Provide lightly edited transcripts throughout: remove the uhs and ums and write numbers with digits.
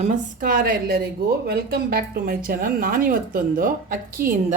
ನಮಸ್ಕಾರ ಎಲ್ಲರಿಗೂ, welcome back to my channel. ನಾನಿವತ್ತೊಂದು ಅಕ್ಕಿಯಿಂದ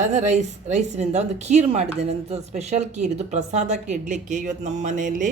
ರೈಸಿನಿಂದ ಒಂದು ಖೀರ್ ಮಾಡಿದ್ದೇನೆ. ಅಂತ ಸ್ಪೆಷಲ್ ಖೀರ್, ಇದು ಪ್ರಸಾದಕ್ಕೆ ಇಡಲಿಕ್ಕೆ. ಇವತ್ತು ನಮ್ಮ ಮನೆಯಲ್ಲಿ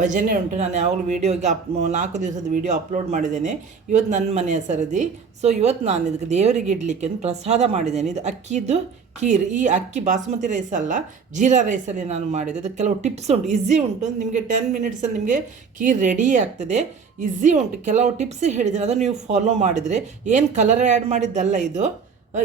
ಭಜನೆ ಉಂಟು. ನಾನು ಯಾವಾಗಲೂ ವೀಡಿಯೋಗೆ 4 ದಿವಸದ ವೀಡಿಯೋ ಅಪ್ಲೋಡ್ ಮಾಡಿದ್ದೇನೆ. ಇವತ್ತು ನನ್ನ ಮನೆಯ ಸರದಿ. ಸೊ ಇವತ್ತು ನಾನು ಇದಕ್ಕೆ ದೇವರಿಗೆ ಇಡಲಿಕ್ಕೆ ಒಂದು ಪ್ರಸಾದ ಮಾಡಿದ್ದೇನೆ. ಇದು ಅಕ್ಕಿದು ಖೀರ್. ಈ ಅಕ್ಕಿ ಬಾಸುಮತಿ ರೈಸ್ ಅಲ್ಲ, ಜೀರಾ ರೈಸಲ್ಲಿ ನಾನು ಮಾಡಿದೆ. ಅದಕ್ಕೆ ಕೆಲವು ಟಿಪ್ಸ್ ಉಂಟು, ಈಸಿ ಉಂಟು. ನಿಮಗೆ 10 ಮಿನಿಟ್ಸಲ್ಲಿ ನಿಮಗೆ ಖೀರ್ ರೆಡಿ ಆಗ್ತದೆ. ಈಸಿ ಉಂಟು. ಕೆಲವು ಟಿಪ್ಸ್ ಹೇಳಿದ್ದೀನಿ, ಅದನ್ನು ನೀವು ಫಾಲೋ ಮಾಡಿದರೆ. ಏನು ಕಲರ್ ಆ್ಯಡ್ ಮಾಡಿದ್ದಲ್ಲ ಇದು.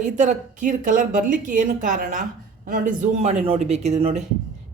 ಈ ಥರ ಖೀರ್ ಕಲರ್ ಬರಲಿಕ್ಕೆ ಏನು ಕಾರಣ ನೋಡಿ, ಝೂಮ್ ಮಾಡಿ ನೋಡಿ ಬೇಕಿದೆ. ನೋಡಿ,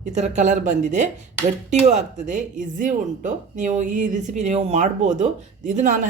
ಈ ಥರ ಕಲರ್ ಬಂದಿದೆ, ಗಟ್ಟಿಯೂ ಆಗ್ತದೆ, ಈಸಿ ಉಂಟು. ನೀವು ಈ ರೆಸಿಪಿ ನೀವು ಮಾಡ್ಬೋದು. ಇದು ನಾನು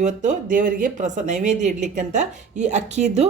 ಇವತ್ತು ದೇವರಿಗೆ ನೈವೇದ್ಯ ಇಡಲಿಕ್ಕಂತ ಈ ಅಕ್ಕಿದು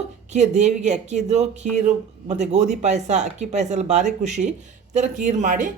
ದೇವಿಗೆ ಅಕ್ಕಿದು ಖೀರು ಮತ್ತು ಗೋಧಿ ಪಾಯಸ, ಅಕ್ಕಿ ಪಾಯಸ ಎಲ್ಲ ಭಾರಿ ಖುಷಿ. ಈ ಥರ ಖೀರ್ ಮಾಡಿ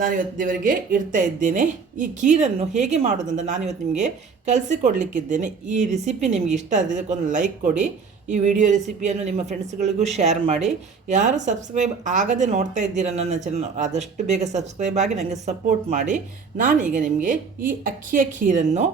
ನಾನು ಇವತ್ತು ದೇವರಿಗೆ ಇಡ್ತಾ ಇದ್ದೇನೆ. ಈ ಖೀರನ್ನು ಹೇಗೆ ಮಾಡೋದಂತ ನಾನಿವತ್ತು ನಿಮಗೆ ಕಲಿಸಿಕೊಡ್ಲಿಕ್ಕಿದ್ದೇನೆ. ಈ ರೆಸಿಪಿ ನಿಮಗೆ ಇಷ್ಟ ಆದರೆ ಇದಕ್ಕೊಂದು ಲೈಕ್ ಕೊಡಿ. ಈ ವಿಡಿಯೋ ರೆಸಿಪಿಯನ್ನು ನಿಮ್ಮ ಫ್ರೆಂಡ್ಸ್ಗಳಿಗೂ ಶೇರ್ ಮಾಡಿ. ಯಾರು ಸಬ್ಸ್ಕ್ರೈಬ್ ಆಗದೆ ನೋಡ್ತಾ ಇದ್ದೀರಾ ನನ್ನ ಚಾನಲ್, ಆದಷ್ಟು ಬೇಗ ಸಬ್ಸ್ಕ್ರೈಬ್ ಆಗಿ ನನಗೆ ಸಪೋರ್ಟ್ ಮಾಡಿ. ನಾನೀಗ ನಿಮಗೆ ಈ ಅಕ್ಕಿಯ ಖೀರನ್ನು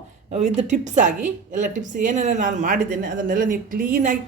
ಇದು ಟಿಪ್ಸ್ ಆಗಿ ಎಲ್ಲ ಟಿಪ್ಸ್ ಏನೆಲ್ಲ ನಾನು ಮಾಡಿದ್ದೇನೆ ಅದನ್ನೆಲ್ಲ ನೀವು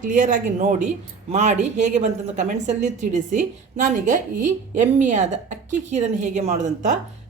ಕ್ಲಿಯರಾಗಿ ನೋಡಿ ಮಾಡಿ ಹೇಗೆ ಬಂತಂತ ಕಮೆಂಟ್ಸಲ್ಲಿ ತಿಳಿಸಿ. ನಾನೀಗ ಈ ಎಮ್ಮಿಯಾದ ಅಕ್ಕಿ ಖೀರನ್ನು ಹೇಗೆ ಮಾಡೋದಂತ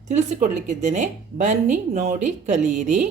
ತಿಳಿಸಿಕೊಡ್ಲಿಕ್ಕಿದ್ದೇನೆ. ಬನ್ನಿ ನೋಡಿ ಕಲಿಯಿರಿ.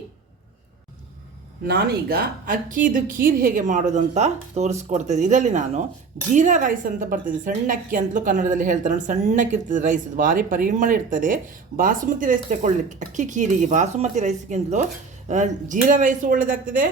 ನಾನೀಗ ಅಕ್ಕಿದು ಖೀರ್ ಹೇಗೆ ಮಾಡೋದಂತ ತೋರಿಸ್ಕೊಡ್ತಿದ್ದೆ. ಇದರಲ್ಲಿ ನಾನು ಜೀರಾ ರೈಸ್ ಅಂತ ಬರ್ತದೆ, ಸಣ್ಣ ಅಕ್ಕಿ ಅಂತಲೂ ಕನ್ನಡದಲ್ಲಿ ಹೇಳ್ತಾರೆ ನೋಡಿ. ಸಣ್ಣಕ್ಕಿರ್ತದೆ ರೈಸ್, ಭಾರಿ ಪರಿಮಳ ಇರ್ತದೆ. ಬಾಸುಮತಿ ರೈಸ್ ತಗೊಳ್ಳಿಕ್ಕೆ ಅಕ್ಕಿ ಖೀರಿಗೆ ಬಾಸುಮತಿ ರೈಸ್ಗಿಂತಲೂ ಜೀರಾ ರೈಸು ಒಳ್ಳೆಯದಾಗ್ತದೆ,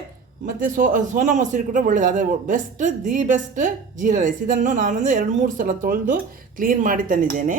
ಮತ್ತು ಸೋನಾ ಮೊಸರು ಕೂಡ ಒಳ್ಳೆಯದು. ಅದೇ ಬೆಸ್ಟ್ ಜೀರಾ ರೈಸ್. ಇದನ್ನು ನಾನೊಂದು 2-3 ಸಲ ತೊಳೆದು ಕ್ಲೀನ್ ಮಾಡಿ ತಂದಿದ್ದೇನೆ.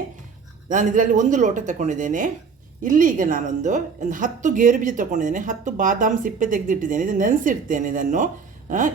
ನಾನು ಇದರಲ್ಲಿ 1 ಲೋಟ ತಗೊಂಡಿದ್ದೇನೆ. ಇಲ್ಲಿ ಈಗ ನಾನೊಂದು 10 ಗೇರು ಬೀಜ ತೊಗೊಂಡಿದ್ದೇನೆ, 10 ಬಾದಾಮ್ ಸಿಪ್ಪೆ ತೆಗೆದಿಟ್ಟಿದ್ದೇನೆ. ಇದು ನೆನೆಸಿಡ್ತೇನೆ ಇದನ್ನು.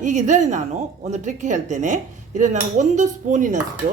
ಈಗ ಇದರಲ್ಲಿ ನಾನು ಒಂದು ಟ್ರಿಕ್ ಹೇಳ್ತೇನೆ. ಇದರಲ್ಲಿ ನಾನು 1 ಸ್ಪೂನಿನಷ್ಟು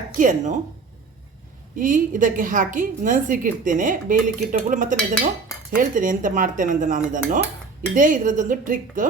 ಅಕ್ಕಿಯನ್ನು ಇದಕ್ಕೆ ಹಾಕಿ ನೆನೆಸಿಕ್ಕಿಡ್ತೇನೆ. ಬೇಯಲಿಕ್ಕೆ ಇಟ್ಟಕೊಳ್ಳಿ. ಮತ್ತು ಇದನ್ನು ಹೇಳ್ತೇನೆ ಎಂತ ಮಾಡ್ತೇನೆ ಅಂತ. ನಾನು ಇದನ್ನು ಇದರದ್ದೊಂದು ಟ್ರಿಕ್.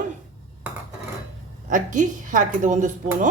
ಅಕ್ಕಿ ಹಾಕಿದ 1 ಸ್ಪೂನು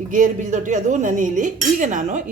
ಈ ಗೇರು ಬೀಜದೊಟ್ಟಿಗೆ ಅದು ನೆನೆಯಲಿ.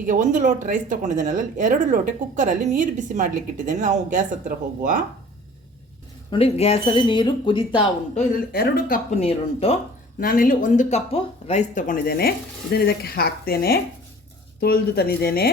ಈಗ 1 ಲೋಟ ರೈಸ್ ತೊಗೊಂಡಿದ್ದೇನಲ್ಲ, 2 ಲೋಟ ಕುಕ್ಕರಲ್ಲಿ ನೀರು ಬಿಸಿ ಮಾಡಲಿಕ್ಕೆ ಇಟ್ಟಿದ್ದೇನೆ. ನಾವು ಗ್ಯಾಸ್ ಹತ್ತಿರ ಹೋಗುವ. ನೋಡಿ, ಗ್ಯಾಸಲ್ಲಿ ನೀರು ಕುದೀತಾ ಉಂಟು. ಇದರಲ್ಲಿ 2 ಕಪ್ ನೀರುಂಟು. ನಾನಿಲ್ಲಿ 1 ಕಪ್ಪು ರೈಸ್ ತೊಗೊಂಡಿದ್ದೇನೆ. ಇದಕ್ಕೆ ಹಾಕ್ತೇನೆ. ತೊಳೆದು ತಂದಿದ್ದೇನೆ.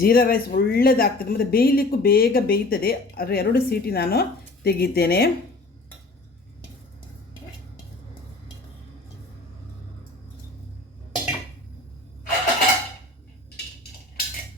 ಜೀರಾ ರೈಸ್ ಒಳ್ಳೆಯದಾಗ್ತದೆ ಮತ್ತು ಬೇಯಲಿಕ್ಕೂ ಬೇಗ ಬೇಯ್ತದೆ. ಅದರ 2 ಸೀಟಿ ನಾನು ತೆಗಿತೇನೆ.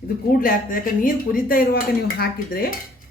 ಇದು ಕೂಡಲೇ ಆಗ್ತದೆ, ಯಾಕಂದ್ರೆ ನೀರು ಕುದೀತಾ ಇರುವಾಗ ನೀವು ಹಾಕಿದರೆ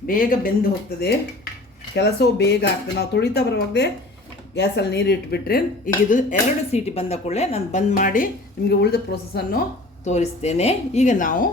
ಬೇಗ ಬೆಂದು ಹೋಗ್ತದೆ, ಕೆಲಸವು ಬೇಗ ಆಗ್ತದೆ. ನಾವು ತೊಳಿತಾ ಬರುವಾಗಲೇ ಗ್ಯಾಸಲ್ಲಿ ನೀರು ಇಟ್ಬಿಟ್ರೆ. ಈಗ ಇದು 2 ಸೀಟಿ ಬಂದ ಕೂಡಲೇ ನಾನು ಬಂದ್ ಮಾಡಿ ನಿಮಗೆ ಉಳಿದ ಪ್ರೋಸೆಸ್ಸನ್ನು ತೋರಿಸ್ತೇನೆ. ಈಗ ನಾವು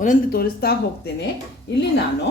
ಒಂದೊಂದು ತೋರಿಸ್ತಾ ಹೋಗ್ತೇನೆ. ಇಲ್ಲಿ ನಾನು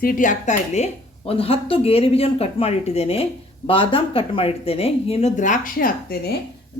ಸೀಟಿ ಆಗ್ತಾ ಇಲ್ಲಿ ಒಂದು 10 ಗೇರು ಬೀಜವನ್ನು ಕಟ್ ಮಾಡಿಟ್ಟಿದ್ದೇನೆ, ಬಾದಾಮ್ ಕಟ್ ಮಾಡಿಡ್ತೇನೆ, ಇನ್ನು ದ್ರಾಕ್ಷಿ ಹಾಕ್ತೇನೆ,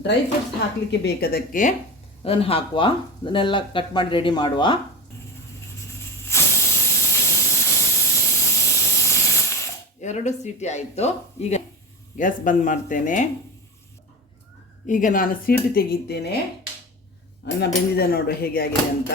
ಡ್ರೈ ಫ್ರೂಟ್ಸ್ ಹಾಕಲಿಕ್ಕೆ ಬೇಕದಕ್ಕೆ, ಅದನ್ನು ಹಾಕುವ. ಅದನ್ನೆಲ್ಲ ಕಟ್ ಮಾಡಿ ರೆಡಿ ಮಾಡುವ. ಎರಡು ಸೀಟಿ ಆಯಿತು. ಈಗ ಗ್ಯಾಸ್ ಬಂದ್ ಮಾಡ್ತೇನೆ. ಈಗ ನಾನು ಸೀಟಿ ತೆಗಿತೇನೆ. ಅನ್ನ ಬೆಂದಿದೆ ನೋಡು ಹೇಗೆ ಆಗಿದೆ ಅಂತ.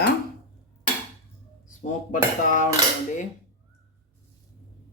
ಸ್ಮೋಕ್ ಬರ್ತಾ ಉಂಟು ನೋಡಿ.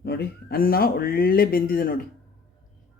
ನೋಡಿ, ಅನ್ನ ಒಳ್ಳೆ ಬೆಂದಿದೆ ನೋಡಿ.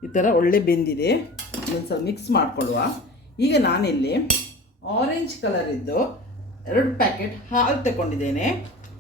ಈ ಥರ ಒಳ್ಳೆ ಬೆಂದಿದೆ. ಒಂದು ಸ್ವಲ್ಪ ಮಿಕ್ಸ್ ಮಾಡಿಕೊಳ್ಳುವ. ಈಗ ನಾನಿಲ್ಲಿ ಆರೆಂಜ್ ಕಲರ್ ಇದ್ದು 2 ಪ್ಯಾಕೆಟ್ ಹಾಲು ತಗೊಂಡಿದ್ದೇನೆ.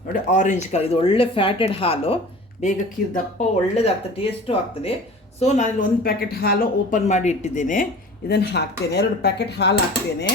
ನೋಡಿ, ಆರೆಂಜ್ ಕಲರ್, ಇದು ಒಳ್ಳೆ ಫ್ಯಾಟೆಡ್ ಹಾಲು. ಬೇಗ ಖೀರ್ ದಪ್ಪ ಒಳ್ಳೆಯದಾಗ್ತದೆ, ಟೇಸ್ಟು ಆಗ್ತದೆ. ಸೊ ನಾನಿಲ್ಲಿ 1 ಪ್ಯಾಕೆಟ್ ಹಾಲು ಓಪನ್ ಮಾಡಿ ಇಟ್ಟಿದ್ದೇನೆ. ಇದನ್ನು ಹಾಕ್ತೇನೆ. 2 ಪ್ಯಾಕೆಟ್ ಹಾಲು ಹಾಕ್ತೇನೆ.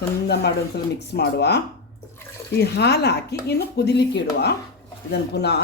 ಚಂದ ಮಾಡಿ ಒಂದು ಸಲ ಮಿಕ್ಸ್ ಮಾಡುವ. ಈ ಹಾಲು ಹಾಕಿ ಇನ್ನು ಕುದಿಲಿಕ್ಕೆ ಇಡುವ. ಇದನ್ನು ಪುನಃ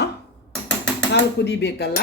ಹಾಲು ಕುದಿಬೇಕಲ್ಲ,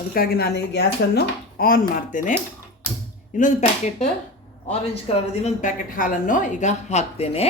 ಅದಕ್ಕಾಗಿ ನಾನೀಗ ಗ್ಯಾಸನ್ನು ಆನ್ ಮಾಡ್ತೇನೆ. ಇನ್ನೊಂದು ಪ್ಯಾಕೆಟ್ ಆರೆಂಜ್ ಕಲರ್ದು ಇನ್ನೊಂದು ಪ್ಯಾಕೆಟ್ ಹಾಲನ್ನು ಈಗ ಹಾಕ್ತೇನೆ.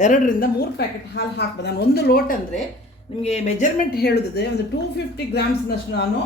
2ರಿಂದ 3 ಪ್ಯಾಕೆಟ್ ಹಾಲು ಹಾಕ್ಬೋದು. ನಾನು 1 ಲೋಟ ಅಂದರೆ ನಿಮಗೆ ಮೆಜರ್ಮೆಂಟ್ ಹೇಳೋದಿದೆ, ಒಂದು 250 ಗ್ರಾಮ್ಸ್ನಷ್ಟು ನಾನು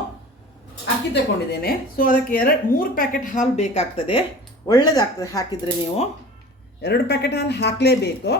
ಅಕ್ಕಿ ತಗೊಂಡಿದ್ದೇನೆ. ಸೊ ಅದಕ್ಕೆ 3 ಪ್ಯಾಕೆಟ್ ಹಾಲು ಬೇಕಾಗ್ತದೆ. ಒಳ್ಳೆಯದಾಗ್ತದೆ ಹಾಕಿದರೆ. ನೀವು 2 ಪ್ಯಾಕೆಟ್ ಹಾಲು ಹಾಕಲೇಬೇಕು.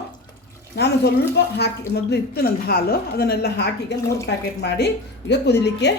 ನಾನು ಸ್ವಲ್ಪ ಹಾಕಿ, ಮೊದಲು ಇತ್ತು ನಂದು ಹಾಲು, ಅದನ್ನೆಲ್ಲ ಹಾಕಿ ಈಗ 3 ಪ್ಯಾಕೆಟ್ ಮಾಡಿ ಈಗ ಕುದಿಲಿಕ್ಕೆ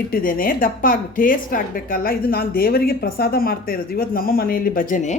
ಇಟ್ಟಿದ್ದೇನೆ. ದಪ್ಪ ಟೇಸ್ಟ್ ಆಗಬೇಕಲ್ಲ. ಇದು ನಾನು ದೇವರಿಗೆ ಪ್ರಸಾದ ಮಾಡ್ತಾ ಇರೋದು. ಇವತ್ತು ನಮ್ಮ ಮನೆಯಲ್ಲಿ ಭಜನೆ.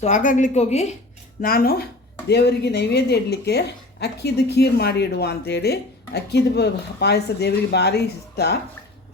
ಸೊ ಹಾಗಾಗ್ಲಿಕ್ಕೆ ಹೋಗಿ ನಾನು ದೇವರಿಗೆ ನೈವೇದ್ಯ ಇಡಲಿಕ್ಕೆ ಅಕ್ಕಿದು ಖೀರ್ ಮಾಡಿ ಇಡುವ ಅಂತೇಳಿ ಅಕ್ಕಿದು ಪಾಯಸ ದೇವರಿಗೆ ಭಾರಿ ಇಷ್ಟ,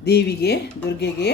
ದೇವಿಗೆ ದುರ್ಗೆಗೆ.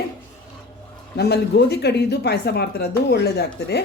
ನಮ್ಮಲ್ಲಿ ಗೋಧಿ ಕಡಿದು ಪಾಯಸ ಮಾಡ್ತಾರೆ, ಅದು ಒಳ್ಳೆಯದಾಗ್ತದೆ.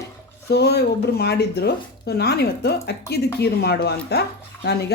ಸೊ ಒಬ್ಬರು ಮಾಡಿದ್ರು, ಸೊ ನಾನಿವತ್ತು ಅಕ್ಕಿದು ಖೀರು ಮಾಡುವ ಅಂತ ನಾನೀಗ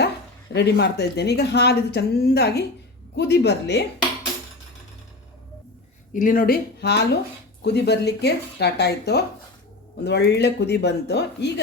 ರೆಡಿ ಮಾಡ್ತಾ ಇದ್ದೇನೆ. ಈಗ ಹಾಲಿದು ಚೆಂದಾಗಿ ಕುದಿ ಬರಲಿ. ಇಲ್ಲಿ ನೋಡಿ ಹಾಲು ಕುದಿ ಬರಲಿಕ್ಕೆ ಸ್ಟಾರ್ಟ್ ಆಯಿತು, ಒಂದು ಒಳ್ಳೆ ಕುದಿ ಬಂತು. ಈಗ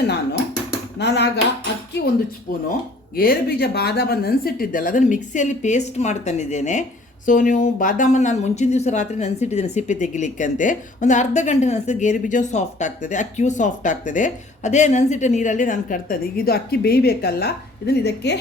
ನಾನಾಗ ಅಕ್ಕಿ 1 ಸ್ಪೂನು, ಗೇರು ಬೀಜ ಬಾದಾಮ ನೆನೆಸಿಟ್ಟಿದ್ದಲ್ಲ ಅದನ್ನು ಮಿಕ್ಸಿಯಲ್ಲಿ ಪೇಸ್ಟ್ ಮಾಡ್ತಾನಿದ್ದೇನೆ. ಸೊ ನೀವು ಬಾದಾಮನ್ನು ನಾನು ಮುಂಚಿನ ದಿವಸ ರಾತ್ರಿ ನೆನೆಸಿಟ್ಟಿದ್ದೇನೆ ಸಿಪ್ಪೆ ತೆಗಿಲಿಕ್ಕಂತೆ. ಒಂದು ಅರ್ಧ ಗಂಟೆ ನೆನೆಸಿದ್ರೆ ಗೇರು ಬೀಜ ಸಾಫ್ಟ್ ಆಗ್ತದೆ, ಅಕ್ಕಿಯೂ ಸಾಫ್ಟ್ ಆಗ್ತದೆ. ಅದೇ ನೆನೆಸಿಟ್ಟ ನೀರಲ್ಲಿ ನಾನು ಕಟ್ತದೆ. ಈಗ ಇದು ಅಕ್ಕಿ ಬೇಯಬೇಕಲ್ಲ, ಇದನ್ನು ಇದಕ್ಕೆ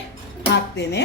ಹಾಕ್ತೇನೆ.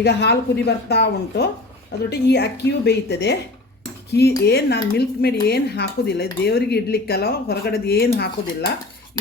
ಈಗ ಹಾಲು ಕುದಿ ಬರ್ತಾ ಉಂಟು, ಅದರೊಟ್ಟಿಗೆ ಈ ಅಕ್ಕಿಯೂ ಬೇಯ್ತದೆ. ಏನು ನಾನು ಮಿಲ್ಕ್ ಮೇಡ್ ಏನು ಹಾಕೋದಿಲ್ಲ, ದೇವರಿಗೆ ಇಡ್ಲಿಕ್ಕಲ್ಲ, ಹೊರಗಡೆದು ಏನು ಹಾಕೋದಿಲ್ಲ.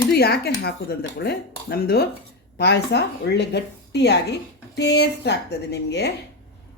ಇದು ಯಾಕೆ ಹಾಕೋದಂತ ಕೂಡ ನಮ್ಮದು ಪಾಯಸ ಒಳ್ಳೆ ಗಟ್ಟಿಯಾಗಿ ಟೇಸ್ಟ್ ಆಗ್ತದೆ. ನಿಮಗೆ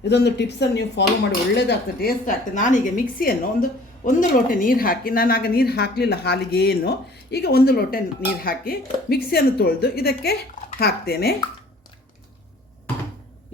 ಇದೊಂದು ಟಿಪ್ಸನ್ನು ನೀವು ಫಾಲೋ ಮಾಡಿ, ಒಳ್ಳೆಯದಾಗ್ತದೆ, ಟೇಸ್ಟ್ ಆಗ್ತದೆ. ನಾನೀಗ ಮಿಕ್ಸಿಯನ್ನು ಒಂದು ಲೋಟೆ ನೀರು ಹಾಕಿ, ನಾನು ಆಗ ನೀರು ಹಾಕಲಿಲ್ಲ ಹಾಲಿಗೆ ಏನು, ಈಗ 1 ಲೋಟೆ ನೀರು ಹಾಕಿ ಮಿಕ್ಸಿಯನ್ನು ತೊಳೆದು ಇದಕ್ಕೆ ಹಾಕ್ತೇನೆ.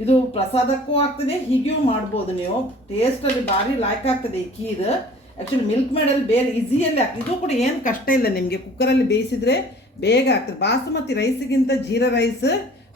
ಇದು ಪ್ರಸಾದಕ್ಕೂ ಆಗ್ತದೆ, ಹೀಗೆಯೂ ಮಾಡ್ಬೋದು ನೀವು. ಟೇಸ್ಟಲ್ಲಿ ಭಾರಿ ಲಾಯ್ಕ್ ಆಗ್ತದೆ ಈ ಖೀರ್. ಆ್ಯಕ್ಚುಲಿ ಮಿಲ್ಕ್ ಮೇಡಲ್ಲಿ ಬೇರೆ ಈಸಿಯಲ್ಲಿ ಆಗ್ತದೆ. ಇದು ಕೂಡ ಏನು ಕಷ್ಟ ಇಲ್ಲ ನಿಮಗೆ, ಕುಕ್ಕರಲ್ಲಿ ಬೇಯಿಸಿದರೆ ಬೇಗ ಆಗ್ತದೆ. ಬಾಸುಮತಿ ರೈಸಿಗಿಂತ ಜೀರಾ ರೈಸ್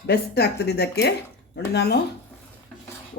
ಬೆಸ್ಟ್ ಆಗ್ತದೆ ಇದಕ್ಕೆ. ನೋಡಿ ನಾನು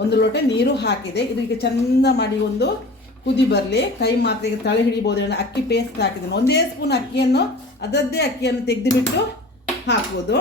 1 ಲೋಟೆ ನೀರು ಹಾಕಿದೆ. ಇದಕ್ಕೆ ಚೆಂದ ಮಾಡಿ ಒಂದು ಕುದಿ ಬರಲಿ. ಕೈ ಮಾತ್ರ ಈಗ ತಳೆ ಹಿಡಿಬೋದು. ಅಕ್ಕಿ ಪೇಸ್ಟ್ ಹಾಕಿದ್ದೇನೆ. 1 ಸ್ಪೂನ್ ಅಕ್ಕಿಯನ್ನು ಅದರದ್ದೇ ಅಕ್ಕಿಯನ್ನು ತೆಗೆದುಬಿಟ್ಟು ಹಾಕ್ಬೋದು.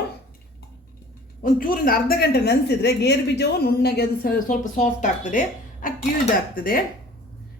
ಒಂಚೂರಿಂದ ಅರ್ಧ ಗಂಟೆ ನೆನೆಸಿದರೆ ಗೇರು ಬೀಜವು ನುಣ್ಣಗೆ ಅದು ಸ್ವಲ್ಪ ಸಾಫ್ಟ್ ಆಗ್ತದೆ, ಅಕ್ಕಿಯೂ ಇದಾಗ್ತದೆ.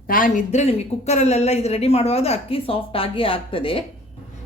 ಟೈಮ್ ಇದ್ದರೆ ನಿಮಗೆ ಕುಕ್ಕರಲ್ಲೆಲ್ಲ ಇದು ರೆಡಿ ಮಾಡುವಾಗ ಅಕ್ಕಿ ಸಾಫ್ಟ್ ಆಗಿ ಆಗ್ತದೆ.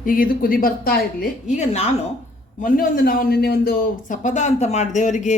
ಈಗ ಇದು ಕುದಿ ಬರ್ತಾ ಇರಲಿ. ಈಗ ನಾವು ನಿನ್ನೆ ಒಂದು ಸಪದ ಅಂತ ಮಾಡಿ ದೇವರಿಗೆ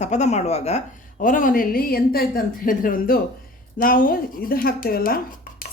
ಸಪದ ಮಾಡುವಾಗ ಅವರ ಮನೆಯಲ್ಲಿ ಎಂತಾಯ್ತು ಅಂತ ಹೇಳಿದ್ರೆ, ನಾವು ಇದು ಹಾಕ್ತೇವಲ್ಲ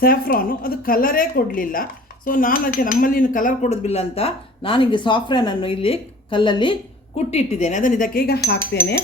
ಸ್ಯಾಫ್ರಾನು, ಅದು ಕಲರೇ ಕೊಡಲಿಲ್ಲ. ಸೊ ನಾನು ಅದಕ್ಕೆ ನಮ್ಮಲ್ಲಿ ಕಲರ್ ಕೊಡೋದಿಲ್ಲ ಅಂತ ನಾನಿಗೆ ಸಾಫ್ರಾನನ್ನು ಇಲ್ಲಿ ಕಲ್ಲಲ್ಲಿ ಕುಟ್ಟಿಟ್ಟಿದ್ದೇನೆ. ಅದನ್ನು ಇದಕ್ಕೆ ಈಗ ಹಾಕ್ತೇನೆ.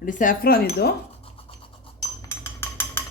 ನೋಡಿ ಸ್ಯಾಫ್ರಾನ್ ಇದು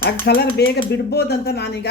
ಆಗ ಕಲರ್ ಬೇಗ ಬಿಡ್ಬೋದಂತ ನಾನೀಗ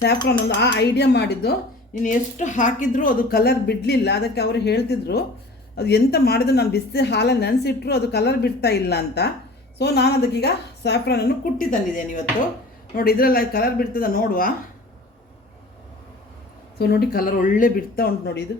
ಸ್ಯಾಫ್ರಾನ್ ಆ ಐಡಿಯಾ ಮಾಡಿದ್ದು. ನೀನು ಎಷ್ಟು ಹಾಕಿದರೂ ಅದು ಕಲರ್ ಬಿಡಲಿಲ್ಲ. ಅದಕ್ಕೆ ಅವರು ಹೇಳ್ತಿದ್ರು ಅದು ಎಂತ ಮಾಡಿದ್ರು ನಾನು ಬಿಸಿ ಹಾಲಲ್ಲಿ ನೆನೆಸಿಟ್ರು ಅದು ಕಲರ್ ಬಿಡ್ತಾ ಇಲ್ಲ ಅಂತ. ಸೊ ನಾನು ಅದಕ್ಕೀಗ ಸ್ಯಾಫ್ರಾನನ್ನು ಕುಟ್ಟಿ ತಂದಿದ್ದೇನೆ ಇವತ್ತು. ನೋಡಿ ಇದರಲ್ಲಿ ಕಲರ್ ಬಿಡ್ತದ ನೋಡುವ. ಸೊ ನೋಡಿ ಕಲರ್ ಒಳ್ಳೆ ಬಿಡ್ತಾ ಉಂಟು ನೋಡಿ ಇದು.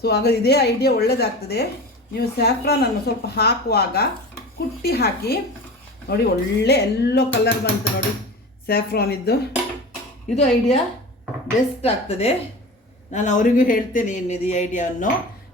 ಸೊ ಆಗ ಇದೇ ಐಡಿಯಾ ಒಳ್ಳೆಯದಾಗ್ತದೆ. ನೀವು ಸ್ಯಾಫ್ರಾನನ್ನು ಸ್ವಲ್ಪ ಹಾಕುವಾಗ ಕುಟ್ಟಿ ಹಾಕಿ ನೋಡಿ, ಒಳ್ಳೆ ಎಲ್ಲೋ ಕಲರ್ ಬಂತು ನೋಡಿ ಸ್ಯಾಫ್ರಾನ್ ಇದ್ದು. ಇದು ಐಡಿಯಾ ಬೆಸ್ಟ್ ಆಗ್ತದೆ. ನಾನು ಅವರಿಗೂ ಹೇಳ್ತೇನೆ ಇನ್ನಿದು ಈ ಐಡಿಯಾವನ್ನು.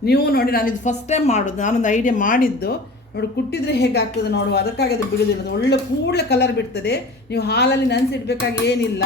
ನೀವು ನೋಡಿ, ನಾನು ಇದು ಫಸ್ಟ್ ಟೈಮ್ ಮಾಡೋದು. ನಾನೊಂದು ಐಡಿಯಾ ಮಾಡಿದ್ದು ನೋಡಿ, ಕುಟ್ಟಿದರೆ ಹೇಗಾಗ್ತದೆ ನೋಡುವ, ಅದಕ್ಕಾಗಿ ಅದು ಬಿಡೋದಿಲ್ಲ. ಅದು ಒಳ್ಳೆ ಕೂಡಲೇ ಕಲರ್ ಬಿಡ್ತದೆ. ನೀವು ಹಾಲಲ್ಲಿ ನೆನೆಸಿಡ್ಬೇಕಾಗಿ ಏನಿಲ್ಲ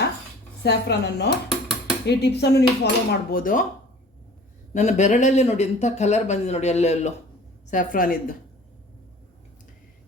ಸ್ಯಾಫ್ರಾನನ್ನು. ಈ ಟಿಪ್ಸನ್ನು ನೀವು ಫಾಲೋ ಮಾಡ್ಬೋದು. ನನ್ನ ಬೆರಳಲ್ಲಿ ನೋಡಿ ಎಂಥ ಕಲರ್ ಬಂದಿದೆ ನೋಡಿ, ಎಲ್ಲೆಲ್ಲೋ ಸ್ಯಾಫ್ರಾನ್ ಇದ್ದು.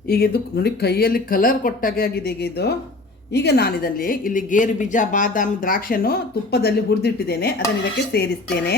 ಈಗ ಇದು ನೋಡಿ ಕೈಯಲ್ಲಿ ಕಲರ್ ಕೊಟ್ಟಾಗೆ ಆಗಿದೆ ಈಗ ಇದು. ಈಗ ನಾನು ಇಲ್ಲಿ ಗೇರು ಬೀಜ ಬಾದಾಮಿ ದ್ರಾಕ್ಷಿಯನ್ನು ತುಪ್ಪದಲ್ಲಿ ಹುರಿದಿಟ್ಟಿದ್ದೇನೆ, ಅದನ್ನು ಇದಕ್ಕೆ ಸೇರಿಸ್ತೇನೆ.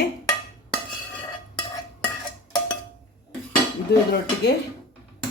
ಇದು ಇದರೊಟ್ಟಿಗೆ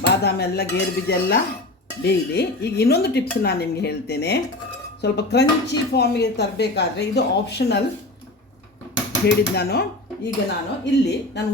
ಬಾದಾಮಿ ಎಲ್ಲ ಗೇರು ಬೀಜ ಎಲ್ಲ ಬೇಯಿದೆ. ಈಗ ಇನ್ನೊಂದು ಟಿಪ್ಸ್ ನಾನು ನಿಮಗೆ ಹೇಳ್ತೇನೆ. ಸ್ವಲ್ಪ ಕ್ರಂಚಿ ಫಾರ್ಮಿಗೆ ತರಬೇಕಾದ್ರೆ ಇದು ಆಪ್ಷನಲ್ ಹೇಳಿದ್ದು ನಾನು. ಈಗ ನಾನು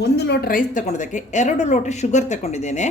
1 ಲೋಟ ರೈಸ್ ತಗೊಂಡದಕ್ಕೆ 2 ಲೋಟ ಶುಗರ್ ತಗೊಂಡಿದ್ದೇನೆ.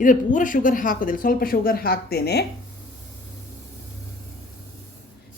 ಇದರಲ್ಲಿ ಪೂರ ಶುಗರ್ ಹಾಕೋದಿಲ್ಲ, ಸ್ವಲ್ಪ ಶುಗರ್ ಹಾಕ್ತೇನೆ.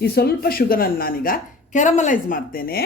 ಈ ಸ್ವಲ್ಪ ಶುಗರನ್ನು ನಾನೀಗ ಕ್ಯಾರಮಲೈಸ್ ಮಾಡ್ತೇನೆ.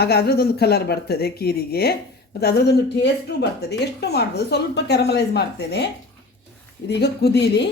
ಆಗ ಅದರದ್ದೊಂದು ಕಲರ್ ಬರ್ತದೆ ಖೀರಿಗೆ, ಮತ್ತು ಅದರದ್ದೊಂದು ಟೇಸ್ಟು ಬರ್ತದೆ. ಎಷ್ಟು ಮಾಡ್ಬೋದು, ಸ್ವಲ್ಪ ಕ್ಯಾರಮಲೈಸ್ ಮಾಡ್ತೇನೆ. ಇದೀಗ ಕುದೀಲಿ.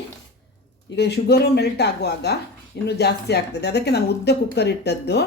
ಈಗ ಶುಗರು ಮೆಲ್ಟ್ ಆಗುವಾಗ ಇನ್ನೂ ಜಾಸ್ತಿ ಆಗ್ತದೆ. ಅದಕ್ಕೆ ನಾನು ಉದ್ದ ಕುಕ್ಕರ್ ಇಟ್ಟದ್ದು.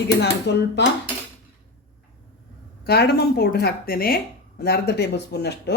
ಈಗ ನಾನು ಸ್ವಲ್ಪ ಕಾರ್ಡಮಮ್ ಪೌಡರ್ ಹಾಕ್ತೇನೆ, ಒಂದು ಅರ್ಧ ಟೇಬಲ್ ಸ್ಪೂನಷ್ಟು.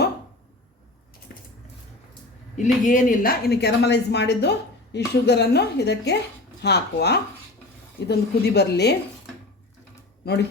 ಇಲ್ಲಿಗೆ ಏನಿಲ್ಲ, ಇನ್ನು ಕ್ಯಾರಮಲೈಸ್ ಮಾಡಿದ್ದು ಈ ಶುಗರನ್ನು ಇದಕ್ಕೆ ಹಾಕುವ. ಇದೊಂದು ಕುದಿ ಬರಲಿ. ನೋಡಿ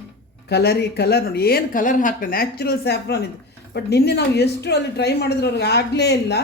ಕಲರ್ ನೋಡಿ, ಏನು ಕಲರ್ ಹಾಕ್ತೇನೆ, ನ್ಯಾಚುರಲ್ ಸ್ಯಾಫ್ರಾನ್ ಇದು. ಬಟ್ ನಿನ್ನೆ ನಾವು ಎಷ್ಟು ಅಲ್ಲಿ ಟ್ರೈ ಮಾಡಿದ್ರು ಅವ್ರಿಗೆ ಆಗಲೇ ಇಲ್ಲ.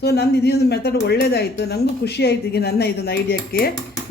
ಸೊ ನಂದು ಇದೊಂದು ಮೆಥಡ್ ಒಳ್ಳೆಯದಾಯಿತು, ನನಗೂ ಖುಷಿ ಆಯಿತು. ಈಗ ನನ್ನ ಇದೊಂದು ಐಡಿಯಾಕ್ಕೆ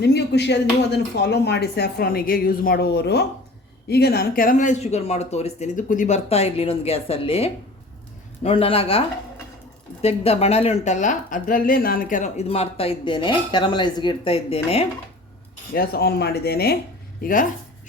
ನಿಮಗೂ ಖುಷಿಯಾದ, ನೀವು ಅದನ್ನು ಫಾಲೋ ಮಾಡಿ ಸ್ಯಾಫ್ರಾನಿಗೆ ಯೂಸ್ ಮಾಡುವವರು. ಈಗ ನಾನು ಕ್ಯಾರಮಲೈಸ್ ಶುಗರ್ ಮಾಡಿ ತೋರಿಸ್ತೀನಿ. ಇದು ಕುದಿ ಬರ್ತಾ ಇರಲಿ ಇನ್ನೊಂದು ಗ್ಯಾಸಲ್ಲಿ. ನೋಡಿ ನಾನಾಗ ತೆಗ್ದ ಬಣಲೆ ಉಂಟಲ್ಲ, ಅದರಲ್ಲೇ ನಾನು ಇದು ಮಾಡ್ತಾ ಇದ್ದೇನೆ, ಕ್ಯಾರಮಲೈಸ್ಗೆ ಇಡ್ತಾ ಇದ್ದೇನೆ. ಗ್ಯಾಸ್ ಆನ್ ಮಾಡಿದ್ದೇನೆ. ಈಗ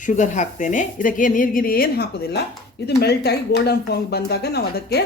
ಶುಗರ್ ಹಾಕ್ತೇನೆ. ಇದಕ್ಕೆ ನೀರ್ಗಿರಿ ಏನು ಹಾಕೋದಿಲ್ಲ. ಇದು ಮೆಲ್ಟಾಗಿ ಗೋಲ್ಡನ್ ಫಾರ್ಮ್ ಬಂದಾಗ ನಾವು ಅದಕ್ಕೆ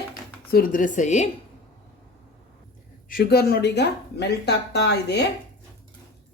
ಸುರಿದ್ರೆ ಸಹಿ. ಶುಗರ್ ನೋಡಿ ಈಗ ಮೆಲ್ಟ್ ಆಗ್ತಾ ಇದೆ.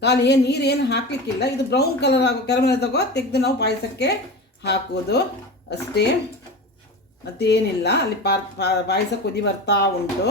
ಖಾಲಿ ನೀರೇನು ಹಾಕಲಿಕ್ಕಿಲ್ಲ. ಇದು ಬ್ರೌನ್ ಕಲರ್ ಆಗೋ ಕೆರಮಲ್ ತೆಗೆದು ನಾವು ಪಾಯಸಕ್ಕೆ ಹಾಕೋದು ಅಷ್ಟೇ, ಮತ್ತೇನಿಲ್ಲ. ಅಲ್ಲಿ ಪಾಯಸ ಕುದಿ ಬರ್ತಾ ಉಂಟು.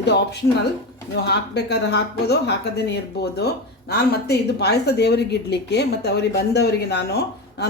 ಇದು ಆಪ್ಷನಲ್, ನೀವು ಹಾಕಬೇಕಾದ್ರೆ ಹಾಕ್ಬೋದು, ಹಾಕದೇನೆ ಇರ್ಬೋದು. ನಾನು ಮತ್ತೆ ಇದು ಪಾಯಸ ದೇವರಿಗೆ ಇಡಲಿಕ್ಕೆ ಮತ್ತು ಅವರಿಗೆ ಬಂದವರಿಗೆ ನಾನು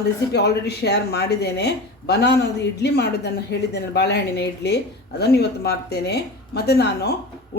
ರೆಸಿಪಿ ಆಲ್ರೆಡಿ ಶೇರ್ ಮಾಡಿದ್ದೇನೆ. ಬನಾನದು ಇಡ್ಲಿ ಮಾಡೋದನ್ನು ಹೇಳಿದ್ದೇನೆ, ಬಾಳೆಹಣ್ಣಿನ ಇಡ್ಲಿ, ಅದನ್ನು ಇವತ್ತು ಮಾಡ್ತೇನೆ. ಮತ್ತು ನಾನು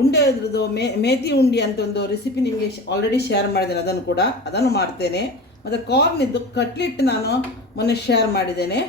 ಉಂಡೆ ಅದ್ರದ್ದು ಮೇಥಿ ಉಂಡೆ ಅಂತ ಒಂದು ರೆಸಿಪಿ ನಿಮಗೆ ಆಲ್ರೆಡಿ ಶೇರ್ ಮಾಡಿದ್ದೇನೆ, ಅದನ್ನು ಮಾಡ್ತೇನೆ. ಮತ್ತು ಕಾರ್ನಿದ್ದು ಕಟ್ಲೆಟ್ ನಾನು ಮೊನ್ನೆ ಶೇರ್ ಮಾಡಿದ್ದೇನೆ.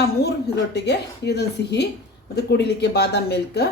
ಆ 3 ರೊಟ್ಟಿಗೆ ಇದೊಂದು ಸಿಹಿ ಮತ್ತು ಕುಡಿಲಿಕ್ಕೆ ಬಾದಾಮ್ ಮಿಲ್ಕ್.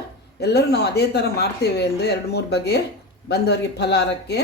ಎಲ್ಲರೂ ನಾವು ಅದೇ ಥರ ಮಾಡ್ತೇವೆ ಎಂದು 2-3 ಬಗೆ. ಬಂದವರಿಗೆ ಫಲಾರಕ್ಕೆ,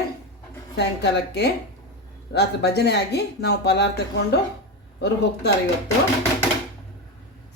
ಸಾಯಂಕಾಲಕ್ಕೆ, ರಾತ್ರಿ ಭಜನೆ ಆಗಿ ನಾವು ಫಲಾರ ತಗೊಂಡು ಅವರು ಹೋಗ್ತಾರೆ ಇವತ್ತು.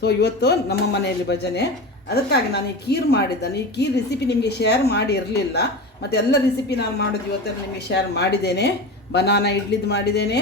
ಸೊ ಇವತ್ತು ನಮ್ಮ ಮನೆಯಲ್ಲಿ ಭಜನೆ, ಅದಕ್ಕಾಗಿ ನಾನು ಈ ಖೀರ್ ಮಾಡಿದ್ದೇನೆ. ಈ ಖೀರ್ ರೆಸಿಪಿ ನಿಮಗೆ ಶೇರ್ ಮಾಡಿ ಇರಲಿಲ್ಲ, ಮತ್ತು ಎಲ್ಲ ರೆಸಿಪಿ ನಾನು ಮಾಡೋದು ಇವತ್ತೆಲ್ಲ ನಿಮಗೆ ಶೇರ್ ಮಾಡಿದ್ದೇನೆ. ಬನಾನಾ ಇಡ್ಲಿದ್ದು ಮಾಡಿದ್ದೇನೆ,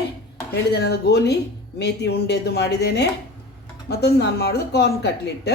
ಹೇಳಿದ್ದೇನೆ. ಅದು ಗೋಲಿ ಮೇಥಿ ಉಂಡೆದ್ದು ಮಾಡಿದ್ದೇನೆ. ಮತ್ತೊಂದು ನಾನು ಮಾಡೋದು ಕಾರ್ನ್ ಕಟ್ಲೆಟ್,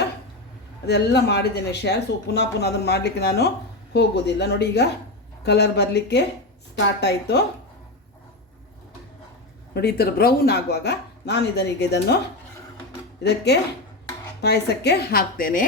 ಅದೆಲ್ಲ ಮಾಡಿದ್ದೇನೆ ಶೇರ್. ಸೊ ಪುನಃ ಅದನ್ನು ಮಾಡಲಿಕ್ಕೆ ನಾನು ಹೋಗೋದಿಲ್ಲ. ನೋಡಿ ಈಗ ಕಲರ್ ಬರಲಿಕ್ಕೆ ಸ್ಟಾರ್ಟ್ ಆಯಿತು. ನೋಡಿ ಈ ಥರ ಬ್ರೌನ್ ಆಗುವಾಗ ನಾನು ಇದಕ್ಕೆ ಪಾಯಸಕ್ಕೆ ಹಾಕ್ತೇನೆ.